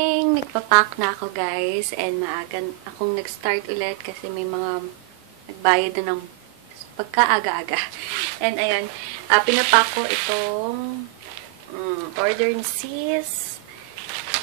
morning! Nagpapack na ako guys and maaga akong nag-start ulit kasi may mga nagbayad na ng pagkaaga-aga. And ayan, pinapack ko itong order ni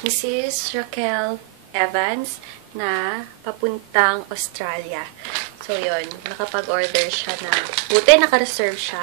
Mrs. Raquel Evans na papuntang Australia. So yun, nakapag-order siya na, buti naka-reserve siya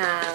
ng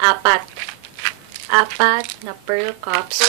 apat na pearl cups.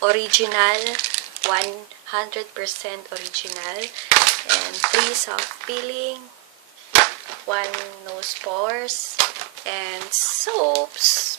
Original, 100% original. And 3 soft peeling, 1 nose pores, and soaps.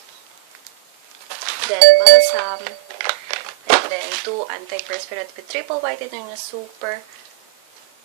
Then balsam. And then 2 antiperspirant with triple whitener na super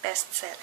bestseller.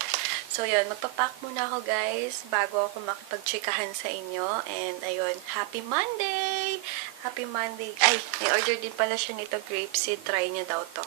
So, yun. Magpapack muna ako, guys, bago ako makipagchikahan sa inyo. And, ayun. Happy Monday! Happy Monday. Ay, may order din pala siya nito, grapeseed. Try niya daw to.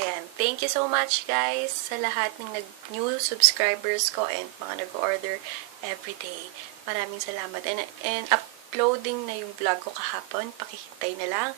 Ayan. Thank you so much, guys, sa lahat ng new subscribers ko and mga nag-order everyday. Maraming salamat. And uploading na yung vlog ko kahapon. Pakihintay na lang.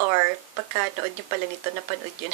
Or, pagka-nood nyo pala nito, napanood yun.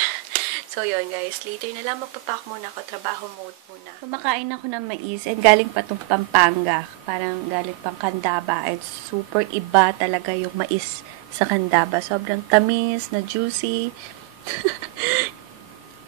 So, yun guys. Later na lang magpapack muna ako. Trabaho mode muna. Kumakain ako ng mais. And galing pa itong Pampanga. Parang galing pang Candaba. And super iba talaga yung mais sa Candaba. Sobrang tamis, na juicy.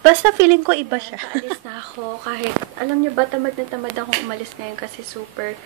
Basta feeling ko iba siya. Alis na ako. Kahit, alam nyo ba, tamad na tamad akong umalis ngayon kasi super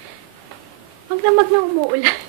magdamag na umuulan.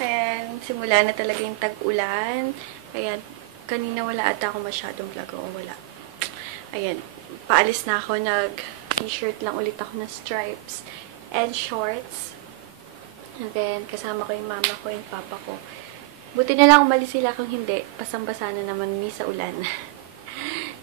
Ayan, simula na talaga yung tag-ulan. Ayan, kanina wala ata ako masyadong vlog. O, wala. Ayan, paalis na ako. Nag-t-shirt lang ulit ako na stripes and shorts. And then, kasama ko yung mama ko and papa ko. Buti na lang umalis sila kung hindi. Pasang-basa na naman ni sa ulan.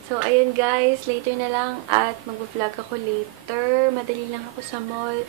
So, ayun guys. Later na lang at mag-vlog ako later. Madali lang ako sa mall.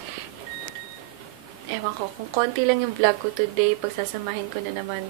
Ewan ko, kung konti lang yung vlog ko today, pagsasamahin ko na naman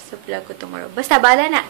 sa vlog ko tomorrow. Basta, bala na.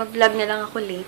Mag-vlog na lang ako late.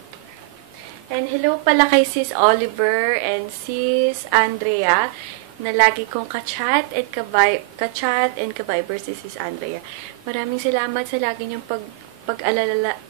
And hello pala kay Sis Oliver and Sis Andrea, na lagi kong ka-chat and ka-viber si Sis Andrea. Maraming salamat sa lagi niyong pag-alala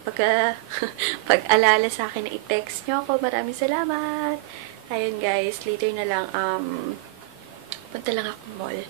sa akin na i-text niyo ako. Maraming salamat. Ayun guys, later na lang, punta lang ako mall.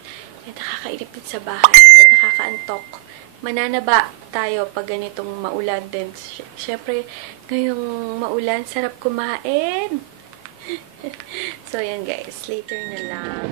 Eh, nakakainip din sa bahay. Eh, nakakaantok. Mananaba tayo pag ganitong maulan din. Siyempre, ngayong maulan, sarap kumain. So, yan guys. Later na lang.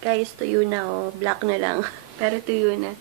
Guys, tuyo na, oh. Black na lang. Pero tuyo na.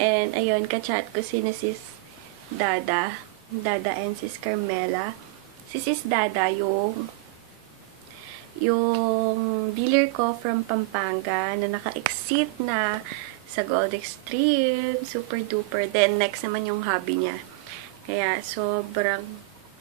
And, ayun, ka-chat ko si Sis Dada. Dada and Sis Carmela. Si Sis Dada, yung dealer ko from Pampanga na naka-exit na sa Gold Extreme. Super duper. Then, next naman yung hobby niya. Kaya, sobrang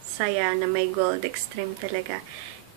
saya na may Gold Extreme talaga.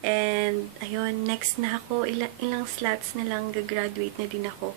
And, ayun, next na ako. Ilang slots na lang, gagraduate na din ako.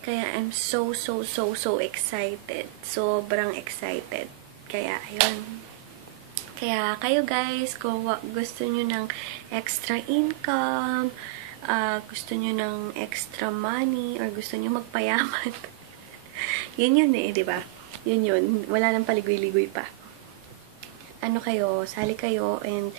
Kaya, I'm so excited. Sobrang excited. Kaya, ayun. Kaya, kayo guys, kung gusto nyo ng extra income, gusto nyo ng extra money, or gusto nyo magpayaman, yun eh, diba? Yun. Wala nang paligoy-ligoy pa. Ano kayo, sali kayo, and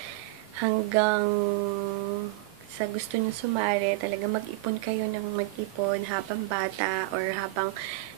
hanggang sa gusto nyo sumari, talaga mag-ipon kayo ng mag-ipon habang bata or habang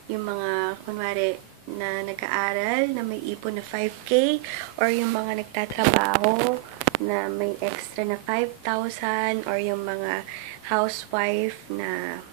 yung mga, kunwari, na nag-aaral, na may ipon na 5K or yung mga nagtatrabaho na may extra na 5,000 or yung mga housewife na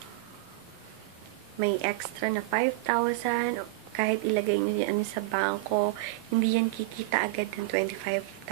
may extra na 5,000 kahit ilagay nyo yan sa bangko, hindi yan kikita agad ng 25,000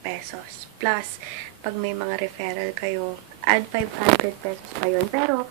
pesos. Plus, pag may mga referral kayo, add 500 pesos pa yun. Pero,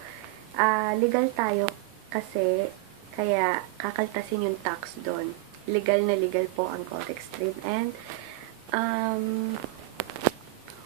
legal tayo kasi, kaya kakaltasin yung tax doon. Legal na legal po ang Gold Extreme. And,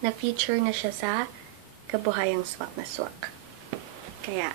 na-feature na siya sa kabuhayang swak na swak. Kaya,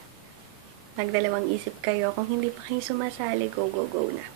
nagdalawang isip kayo. Kung hindi pa kayo sumasali, go na.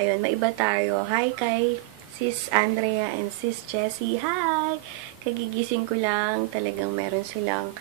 ayun, maiba tayo. Hi kay Sis Andrea and Sis Jessie. Hi! Kagigising ko lang. Talagang meron silang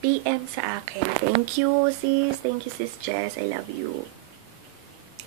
PM sa akin. Thank you, sis. Thank you, Sis Jess. I love you.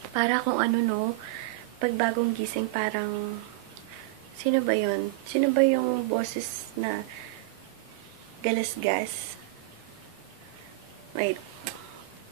Para kung ano, no, pag bagong gising, parang, sino ba yun? Sino ba yung boses na galasgas? Wait.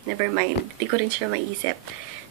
Never mind. Hindi ko rin siya maisip.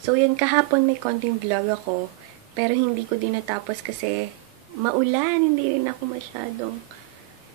So, yun, kahapon may konting vlog ako. Pero hindi ko din natapos kasi maulan. Hindi rin ako masyadong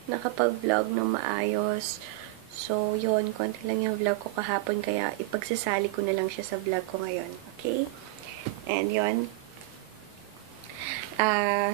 nakapag-vlog ng maayos. So, yun. Konti lang yung vlog ko kahapon. Kaya ipagsasali ko na lang siya sa vlog ko ngayon. Okay? And yun.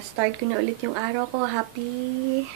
Start ko na ulit yung araw ko. Happy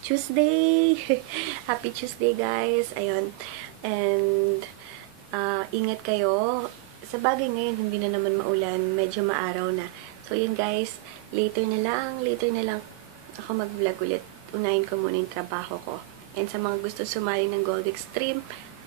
Tuesday! Happy Tuesday, guys. Ayun. And ingat kayo. Sa bagay ngayon, hindi na naman maulan. Medyo maaraw na. So, yun guys. Later na lang ako mag-vlog ulit. Unahin ko muna yung trabaho ko. And sa mga gusto sumali ng Gold Extreme,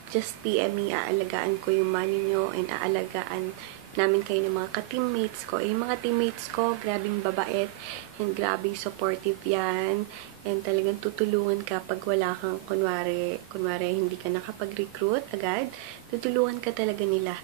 just PM me. Aalagaan ko yung money nyo and aalagaan namin kayo ng mga ka-teammates ko. Yung mga teammates ko, grabing babait and grabing supportive yan. And talagang tutulungan ka pag wala kang, kunwari hindi ka nakapag-recruit agad, tutulungan ka talaga nila.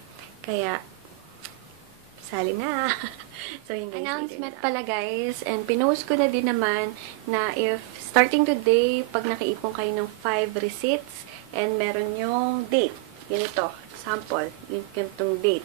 Kaya, sali na. So, yung guys, announcement pala guys. And pinost ko na din naman na if starting today, pag nakaipon kayo ng 5 receipts and meron yung date. Ganito. Example. Yung ganitong date.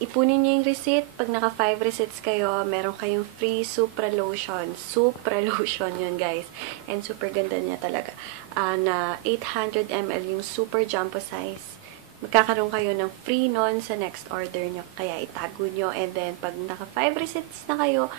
Ipunin nyo yung receipt. Pag naka 5 receipts kayo, meron kayong free Supra Lotion. Supra Lotion yun, guys. And super ganda niya talaga. Na 800 ml yung super jumbo size. Magkakaroon kayo ng free nun sa next order nyo. Kaya itago nyo. And then, pag naka 5 receipts na kayo,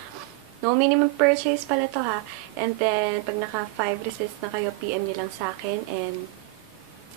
no minimum purchase pala to ha. And then, pag naka 5 receipts na kayo, PM nyo lang sa akin. And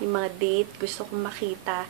yung mga date, gusto kong makita.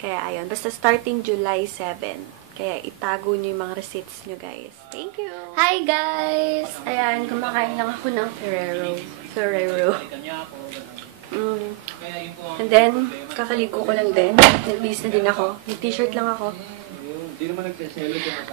Kaya, ayun. Basta starting July 7. Kaya, itago nyo yung mga receipts nyo, guys. Thank you! Hi, guys! Ayan, kumakain lang ako ng Ferrero. And then, kakaliko ko lang din. Nag-base na din ako. May t-shirt lang ako.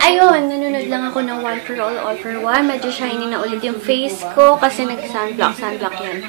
Ayun, nanonood lang ako ng One for All for One. Medyo shiny na ulit yung face ko kasi nag-sunblock yan.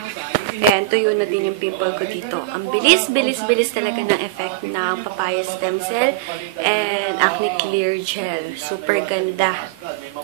Ayan, tuyo na din yung pimple ko dito. Ang bilis talaga ng effect ng papaya stem cell and acne clear gel. Super ganda.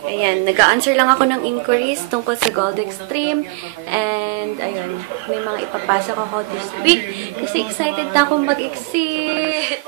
Ayan, nag-answer lang ako ng inquiries tungkol sa Gold Extreme. And, ayun, may mga ipapasok ako this week kasi excited na akong mag-exit.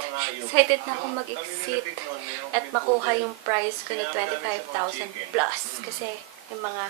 At makuha yung price ko na 25,000 plus. Kasi yung mga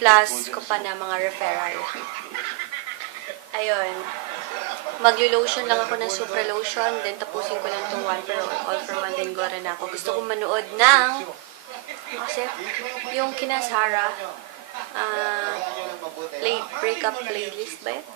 plus ko pa na mga referral. Ayun. Maglo-lotion lang ako ng Supra Lotion. Then tapusin ko lang itong One for All for One. Then gora na ako. Gusto kong manood ng kasi yung kina Sarah breakup playlist ba yun?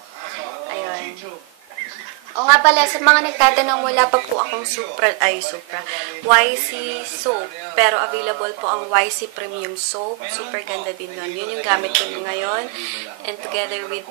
Ayun. O nga pala, sa mga nagtatanong, wala pa po akong YC soap. Pero available po ang YC Premium Soap. Super ganda din nun. Yun yung gamit ko ngayon. And together with,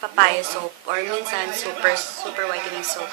papaya soap. Or minsan, super whitening soap.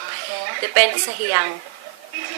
Depende sa hiyang.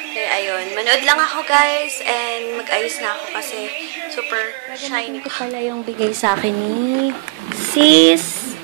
Kaya ayun. Manood lang ako, guys. And mag-ayos na ako kasi super shiny ko. Pala yung bigay sa akin ni Sis.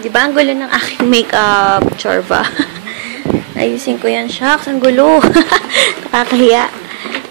Diba, ang gulo ng aking makeup, Chorba. Ayusin ko yan. Shucks, ang gulo. Nakakahiya.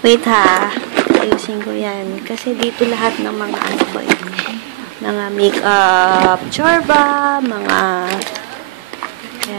Wait ha. Ayusin ko yan. Kasi dito lahat ng mga mga makeup, Chorba, Ayan,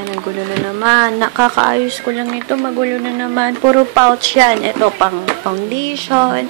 ang gulo na naman. Nakakaayos ko lang ito. Magulo na naman. Puro pouch yan. Ito, pang foundation.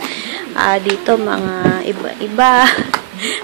Dito, mga iba-iba.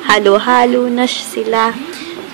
Halo-halo na sila.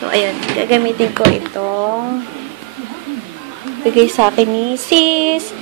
So, ayan, gagamitin ko itong bigay sa akin ni Sis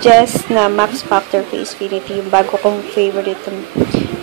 Jess na Max Factor Face Finity. Yung bago kong favorite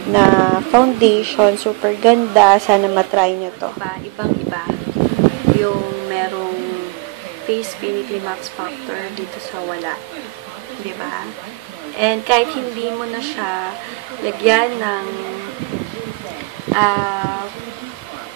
na foundation. Super ganda. Sana matry nyo to. Ibang-iba yung merong Face Finity Max Factor dito sa wala. Diba? And kahit hindi mo na siya lagyan ng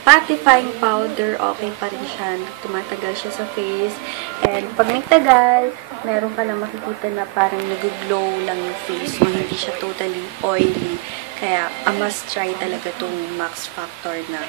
pattifying powder, okay pa rin siya. Tumatagal siya sa face. And pag nagtagal, meron ka lang makikita na parang nag-glow lang yung face mo. Hindi siya totally oily. Kaya, a must try talaga tong Max Factor na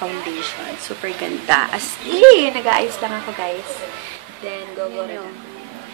foundation. Super ganda. As in, nag-aayos lang ako, guys. Then, go na.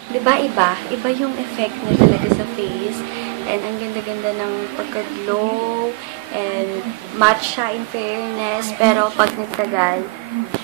Diba iba? Iba yung effect niya talaga sa face. And ang ganda-ganda ng pagka-glow. And match siya in fairness. Pero pag nagtagal,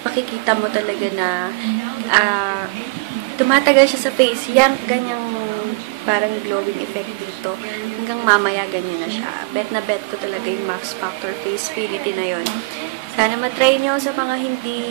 makikita mo talaga na tumatagal siya sa face. Yan, ganyang parang glowing effect dito. Hanggang mamaya, ganyan na siya. Bet na bet ko talaga yung Max Factor Face Finity na yon. Sana matry nyo sa mga hindi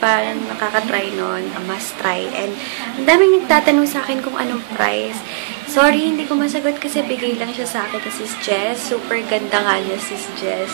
parang nakakatry nun. A must try. And ang daming nagtatanong sa akin kung anong price. Sorry, hindi ko masagot kasi bigay lang siya sa akin na Sis Jess. Super ganda nga niya, Sis Jess.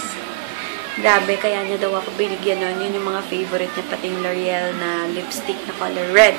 Grabe, kaya niya daw ako binigyan nun. Yun yung mga favorite niya, pating L'Oreal na lipstick na color red.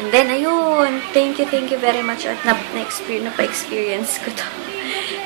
And then, ayun, thank you very much at na-experience ko to.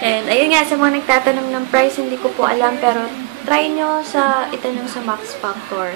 And, ayun nga, sa mga nagtatanong ng price, hindi ko po alam, pero try nyo itanong sa Max Factor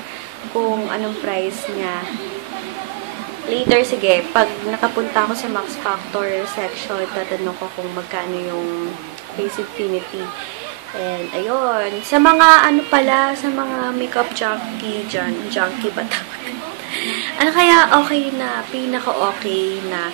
kung anong price niya. Later, sige, pag nakapunta ako sa Max Factor section, tatanong ko kung magkano yung Face Infinity. And, ayun, sa mga, sa mga makeup junkie dyan, junkie ba tawag? Ano kaya okay na, pinaka-okay na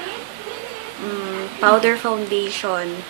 powder foundation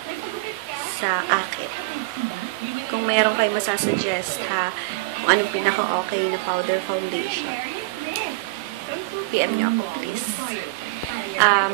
sa akin? Kung mayroon kayo masasuggest ha, kung anong pinaka-okay na powder foundation, PM nyo ako please.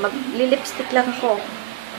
Magli-lipstick lang ako.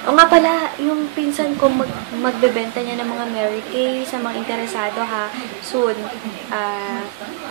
O nga pala, yung pinsan ko magbebenta niya ng mga Mary Kay sa mga interesado ha. Soon,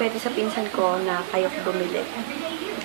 pwede sa pinsan ko na kayo bumili.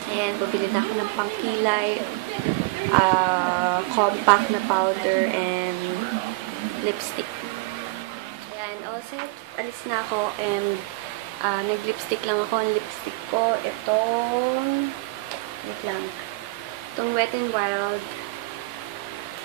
Ayan, bumili na ako ng pangkilay, compact na powder, and lipstick. Ayan, all set. Alis na ako, and nag-lipstick lang ako. Ang lipstick ko, itong, wait lang, itong Wet n Wild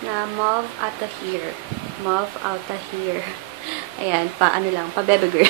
na Mauve Outta Here. Mauve Outta Here. Ayan, pa Bebe Girl.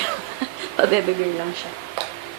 Pa Bebe Girl lang siya.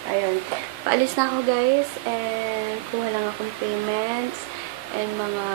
Ayun. Paalis na ako, guys. And kuha lang akong payments. And mga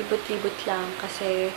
libot-libot lang. Kasi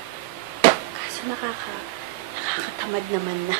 nakakatamad naman na.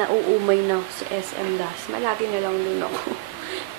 Nauumay na ako sa SM Das. Malagi na lang din ako.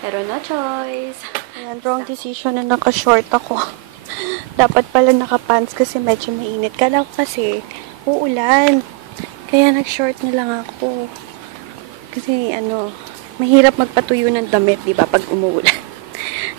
Pero no choice. Ayan, wrong decision na naka-short ako. Dapat pala naka-pants kasi medyo mainit. Kala ko kasi uulan. Kaya nag-short na lang ako. Kasi mahirap magpatuyo ng damit, di ba, pag umuulan.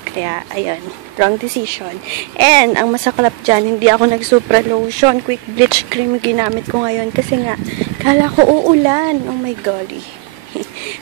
Kaya, ayun, wrong decision. And, ang masaklap dyan, hindi ako nag-supra lotion. Quick bleach cream ginamit ko ngayon. Kasi nga, kala ko uulan. Oh my golly.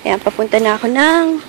Ayan, papunta na ako ng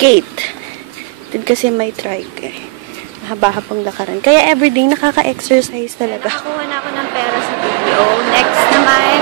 gate. Doon kasi may trike eh. Mahaba-habang lakaran. Kaya everyday, nakaka-exercise talaga. Nakakuha na ako ng pera sa BPO. Next naman,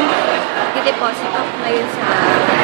i-deposit ako ngayon sa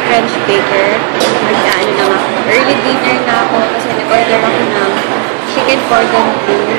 French Baker. Nagkaano na ako. Early dinner na ako kasi nag-order ako ng chicken cordon bleu.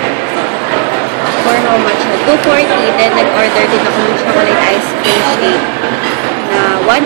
For how much na? 240. Then, nag-order din ako ng chocolate ice cream shake na 185.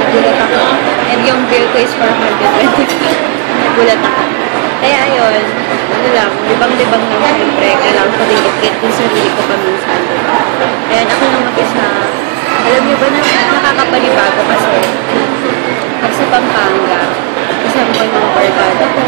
Nagulat ako. And yung bill ko is 425. Nagulat ako. Kaya ayun, libang-libang lang siyempre. Kailangan ko rin i-get yung sarili ko paminsan. Ayan, ako lang mag-isa. Alam niyo ba na nakakapanibago kasi pag sa Pampanga, kasama ko yung mga barkada ko,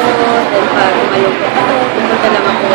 then parang malungkot ako, pumunta lang ako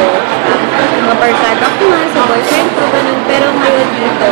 sa mga barkada ko nga, sa boyfriend ko, ganun. Pero ngayon dito,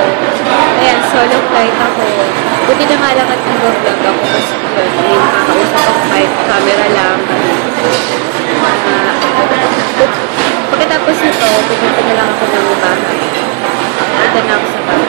ayan, solo flight ako. Buti na nga lang at nag-vlog ako kasi yun, may nakakausap ako kahit camera lang. Pagkatapos nito, pupunta na lang ako ng bahay. Punta na ako sa bahay.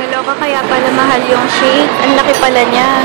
Naloka kaya pala mahal yung shade. Ang laki pala niya.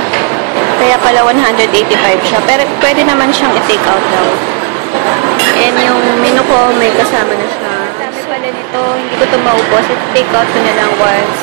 Kaya pala 185 siya. Pero pwede naman siyang i-take out daw. And yung menu ko, may kasama na siya. Sabi pala nito, hindi ko ito maubos. I-take out ko na lang once.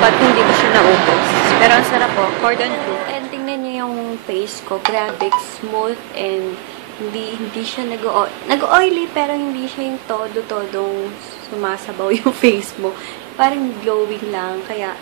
But hindi ko siya naubos. Pero ang sarap po. Cordon bleu. And tingnan niyo yung face ko. Grabe, smooth and hindi siya nag-oily pero hindi siya yung todo-todong sumasabaw yung face mo. parang glowing lang. Kaya,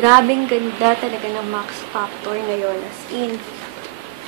grabing ganda talaga ng Max Factor ngayon. As in,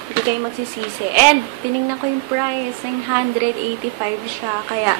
hindi kayo magsisisi. And, tinignan ko yung price. 985 siya. Kaya,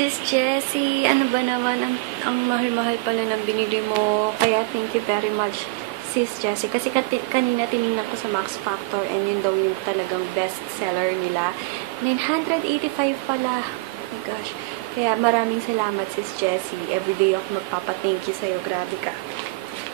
Sis Jessie, ano ba naman, ang mahal-mahal pala ng binili mo. Kaya, thank you very much, Sis Jessie. Kasi kanina tinignan ko sa Max Factor and yun daw yung talagang best seller nila. 985 pala. Oh my gosh. Kaya, maraming salamat, Sis Jessie. Everyday ako magpapa-thank you sa'yo. Grabe ka.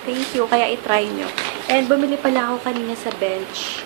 Thank you. Kaya, itry nyo. And, bumili pala ako kanina sa bench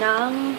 ng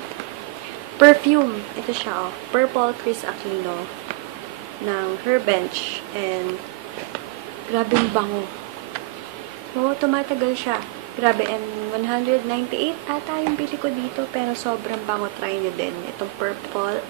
perfume. Ito siya, oh. Purple Chris Aquino ng Her Bench. And, grabe yung bango. Oo, tumatagal siya. Grabe, and 198 ata yung bili ko dito. Pero sobrang bango. Try nyo din. Itong Purple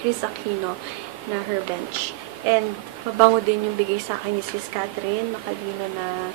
Chris Aquino na Her Bench. And, mabango din yung bigay sa akin ni Sis Catherine Macalino na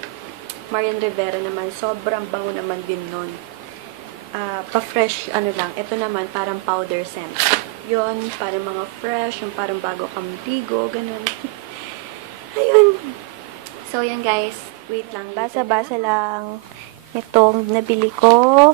Marian Rivera naman. Sobrang bango naman din nun. Pa-fresh, ano lang. Ito naman, parang powder scent. Yun, parang mga fresh, yung parang bago kang ligo, ganun. Ayun. So, yan guys. Wait lang. Basa-basa lang. Itong nabili ko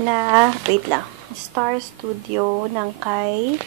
na, wait lang. Star Studio ng kay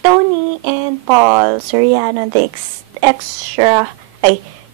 Tony and Paul Soriano. The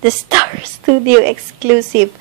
the Star Studio exclusive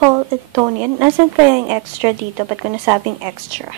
Paul and Tony. Nasaan kaya yung extra dito? Ba't ko nasabing extra?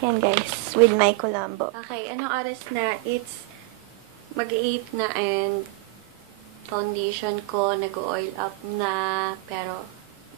Yan guys, with my Colombo. Okay, anong oras na? It's mag-8 na and foundation ko nag-oil up na. Pero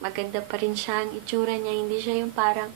maganda pa rin siya. Ang itsura niya, hindi siya yung parang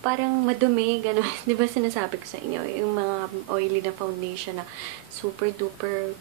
parang madumi, gano'n. Di ba sinasabi ko sa inyo, yung mga oily na foundation na super duper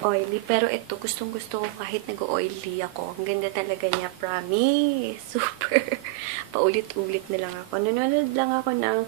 oily. Pero ito, gustong-gusto ko kahit nag-oily ako. Ang ganda talaga niya, promise. Super. Paulit-ulit na lang ako. Nanonood lang ako ng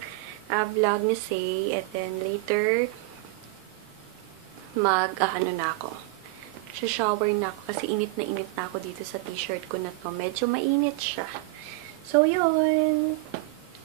vlog ni Say. And then later, na ako. Shower na ako kasi init na ako dito sa t-shirt ko na to. Medyo mainit siya. So, yun.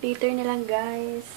Later na lang, guys.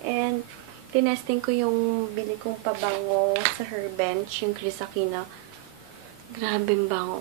And, tinesting ko yung bili kong pabango sa Her Bench, yung Chris Aquino. Grabe ang bango.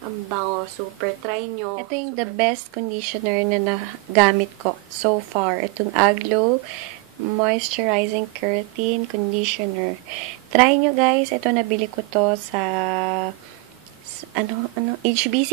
Ang bango. Super. Try nyo. Ito yung the best conditioner na nagamit ko so far. Itong Aglo Moisturizing Keratin Conditioner. Try nyo guys. Ito nabili ko to sa HBC.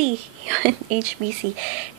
HBC.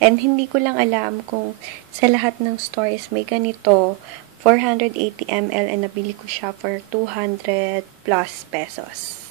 And hindi ko lang alam kung sa lahat ng stores may ganito. 480 ml and nabili ko siya for 200 plus pesos.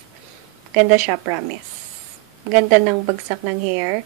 Ganda siya, promise. Ganda ng bagsak ng hair.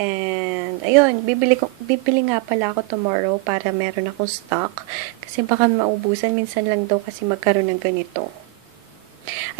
And, ayun, bibili nga pala ako tomorrow para meron akong stock. Kasi baka maubusan. Minsan lang daw kasi magkaroon ng ganito.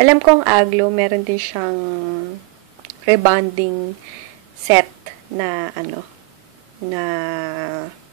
Alam ko ang Aglo, meron din siyang rebonding set na, na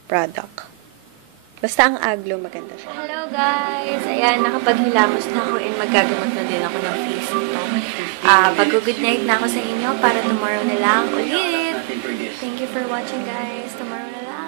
product. Basta ang Aglo, maganda siya. Hello guys! Ayan, nakapaghilamos na ako and magagamot na din ako ng face nito. Mag-good night na ako sa inyo para tomorrow na lang ulit. Thank you for watching guys. Tomorrow na lang.